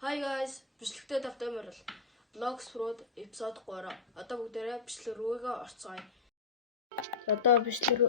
Hi guys, бичлэгтэй давтай морил. Vlogs Pro episode 3. Одоо бүгдээрээ бичлэг рүүгээ орцгоё. Одоо бичлэг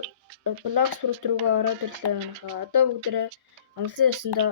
Vlogs Pro рүүгээ ороод ирлээ манайхаа. Одоо бүгдээрээ амлсан ясандаа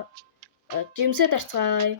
жимсэд орцгоё.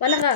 Манайха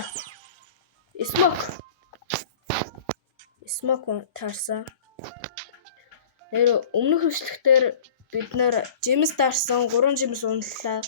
smoke таарсан. Нэр өмнөх бичлэгтэр бид нэр жимс таарсан 3 жимс унлаа.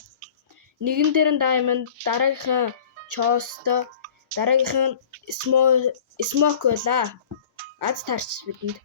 Нэгэн дээр нь diamond, дараагийнх нь chest, дараагийнх нь smoke байлаа. Аз таарч бидэнд.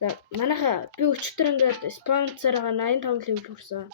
За манайха би өчтөр ингээд спонсороо 85 level хүрсэн.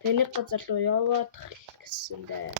Тэнийг газар руу яваад гэсэн дээ.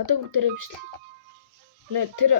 Одоо бүгдээрээ бичлэг тэр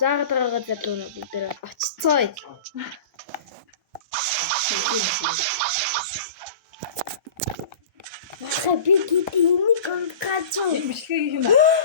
заагаад байгаа газар руу бүгдээрээ очицгоё. Яхаа би гидийн конкацоо. Бичлэг хийх юм уу?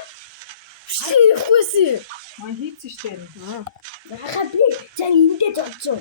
Бичлэг хийхгүйсэн. Хийсэн шүү дээ. Яхаа би чам эндээ зогсоо.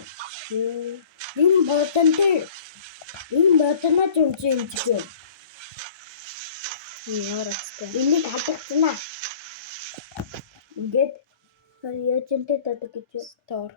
Энэ ботонтэй. Энэ ботомаа зогсоо юм. Яарацтай. Энийг хадагцнаа. Ингээд яачантай татдаг гэж Тор.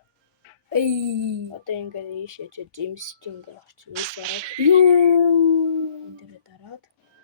эй Одоо ингээд ийшээч жимс чингээр очиж ороод юу энэ дээр дараад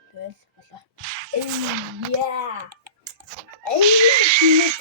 тэгэл болоо. яа тиймээ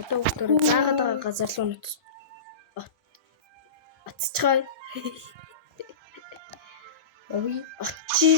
Одоо бүгдээрээ заагаад байгаа газар руу очицгоё. ой Очи.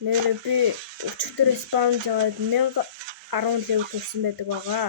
Нэр би өчигдөр спаун жаад 1010 левел хүрсэн байдаг байгаа.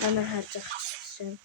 Та нар харж байгаа чинь.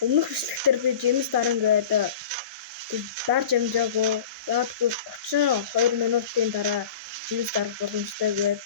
Өмнөх бичлэгтэр би жимс даран гэдэг дарж амжаагүй. Яадгүй 32 минутын дараа жимс дарах боломжтой гэдэг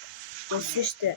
болсон шүү дээ.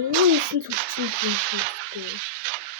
Юу исэн зүгтсэн юм.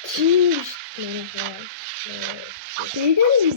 Чи манайхаа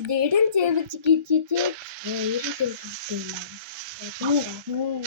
дэдэн зэвч гिचээ ерөнхийдөө хүрсэн юм.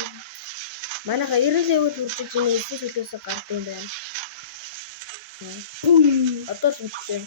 Манайхаа 90 левел хүрчиж энэ эсрэг төлөөсөө гардаг юм байна. Одоо л үгүй.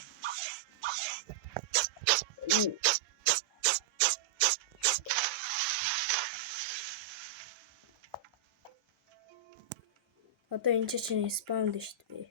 Одоо энэ чинь спаунд шүү дээ.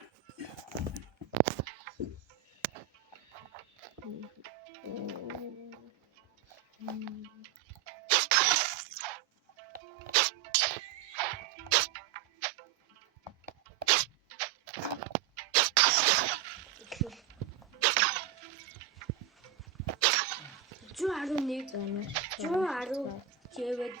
Чэвэж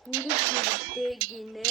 хүрээтэй гинэ.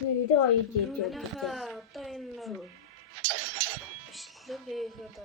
Видео хийж Манайхаа одоо энэ бичлэг хийгээд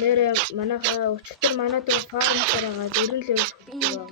нэр манайхаа өчигдөр манай дээр фарм дараагаад 90 левел хүрсэн байгаа.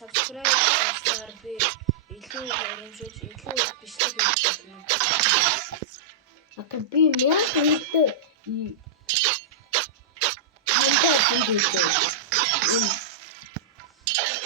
subscribe хийхээр би илүү урамшуулж илүү бичлэг хийж байна. Одоо би мяд хийдэг. Хандаа хийдэг.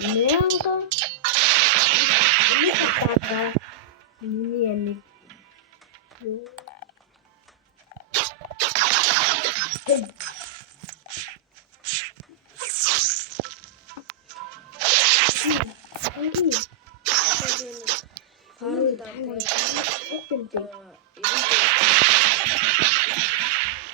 Мянга энэ тага миний ямиг юу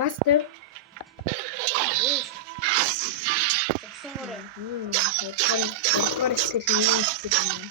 Master Гурван сэтгэл юм сэтгэл юм.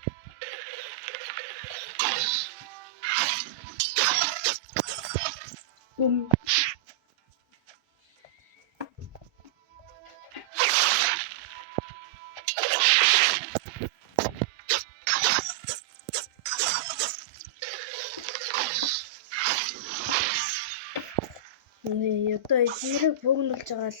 Одоо хэрэг бөгнөлж байгаа л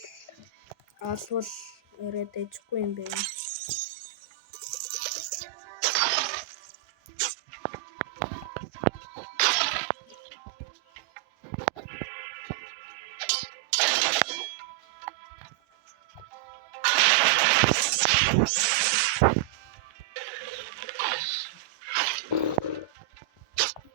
алвал яриад дэжгүй юм бэ.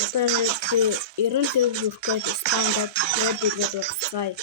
Одоо би 90 левел хүрэх стандартад байдаг болцгаая.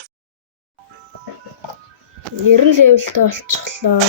90 левелтэй болчихлоо.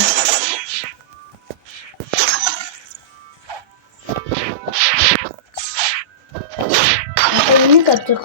Одоо энийг авчих.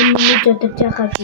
Энийг одоо яахад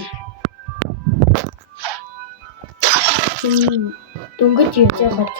дөнгөж яахад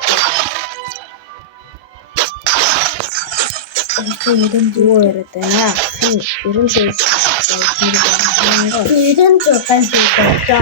이런 누워야 되나? 이런 데 이런 쪽까지 있었죠.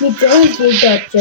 이쪽은 있었죠.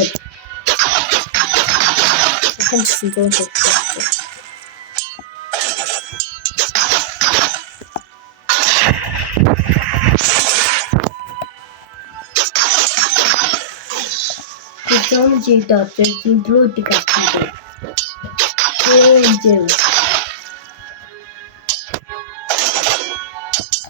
한층 더 있었죠. 이쪽은 있었죠. 지금 블루티 같은데. 이제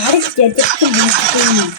말했지, 조금 무슨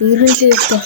이런 데서 좋다.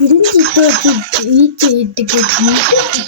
이런 집도 있지, 되게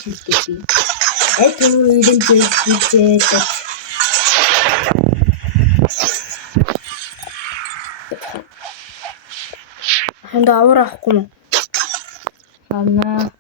재밌겠지. 애도 이런 집 있지. 근데 아무렇구나. 맞나?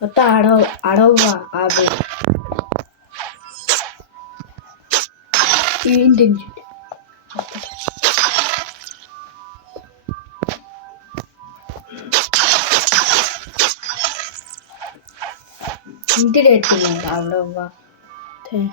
어따 알아봐, 아부. 이 인증지. 인들에 뜨는 알아봐. 네.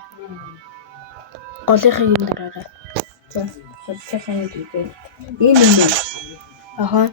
어디서 인들어라. 자, 어떻게 해야 되지? 이놈이. 아하.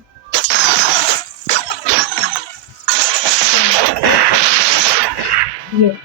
예.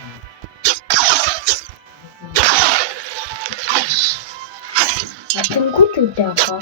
같은 곳을 때가 짝짝.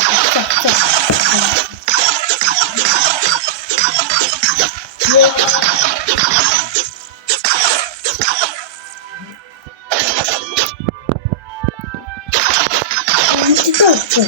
진짜 없어.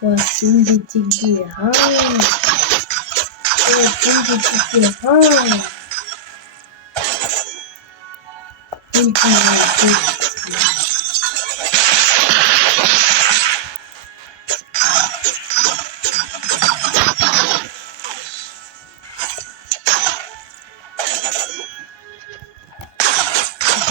와, 징기징기, 와, 징기징기,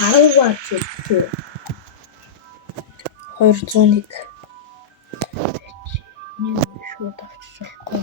Аваач. 201. Нэг шууд авчих болохгүй.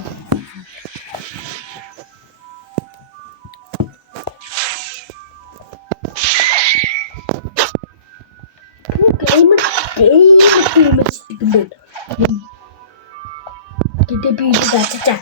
Kita pergi baca.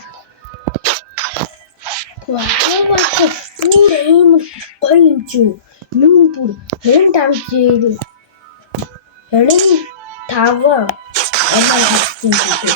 Wah, aku pun koinju. Numpur, rendang ciru. Tawa. Emang hasil itu.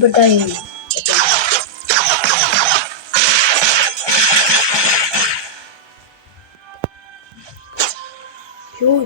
Betul. Юу?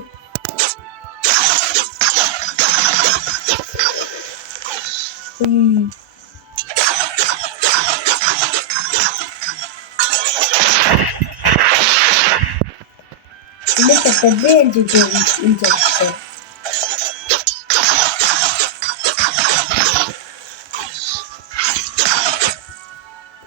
Ini kata Ben juga itu.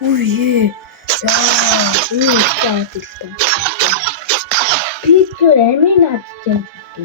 Үе. Яа, таатилтаа. Пикер эминат чимти.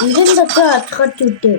Ирэн дата ачхад үдээ.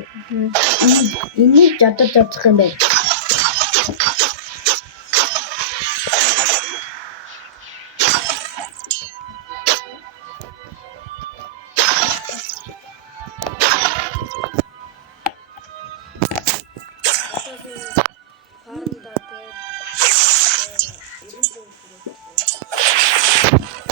Энийг жадаж авчих юм байна.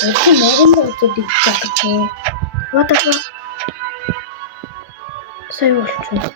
Это наверное это дикция. Вот так. Сайн болчихно.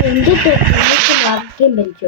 Энд дэвчээ авгим байж.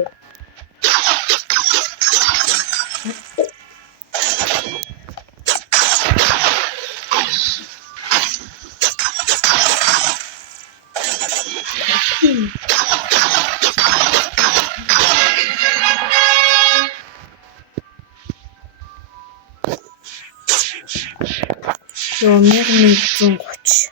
Ёо 1130.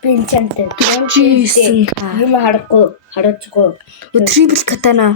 Пинчантэй. Жийсэн. Юм харахгүй. Трипл катана.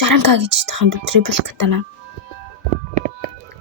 60k гэж таханд трипл катана.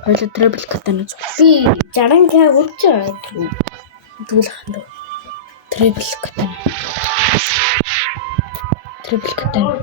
Хоёул трипл катана зүг. Би 60k үрчээ. Дүүлханд. Трипл катана. Трипл катана.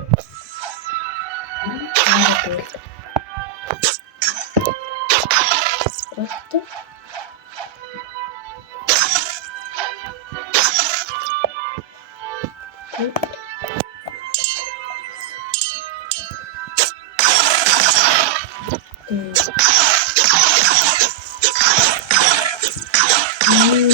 Просто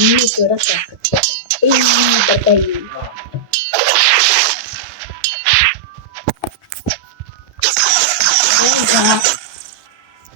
ini surat ini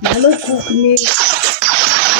Nama kukni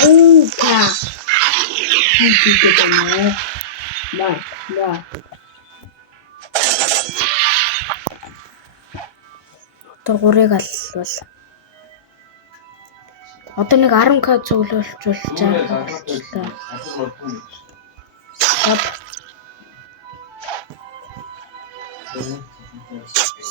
Uka Ini kita Nah Төгөөрийг албал одоо нэг 10k цуглуулж байгаа.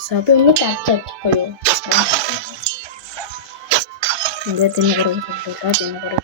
Саб Ini kacat koyo ингээд энэ гурыг цуглуулад энэ гурыг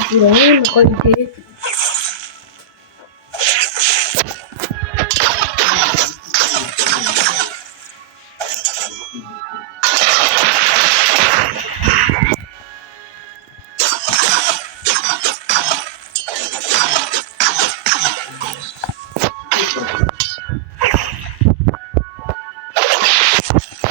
Ini koyo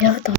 яг таа.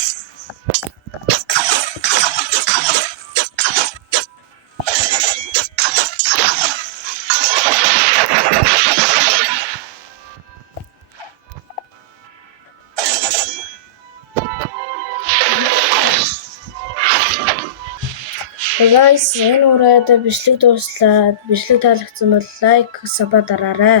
Guys, энэ ураад бичлэг дууслаад бичлэг таалагдсан бол лайк, сабаа дараарай.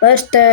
Баяртай.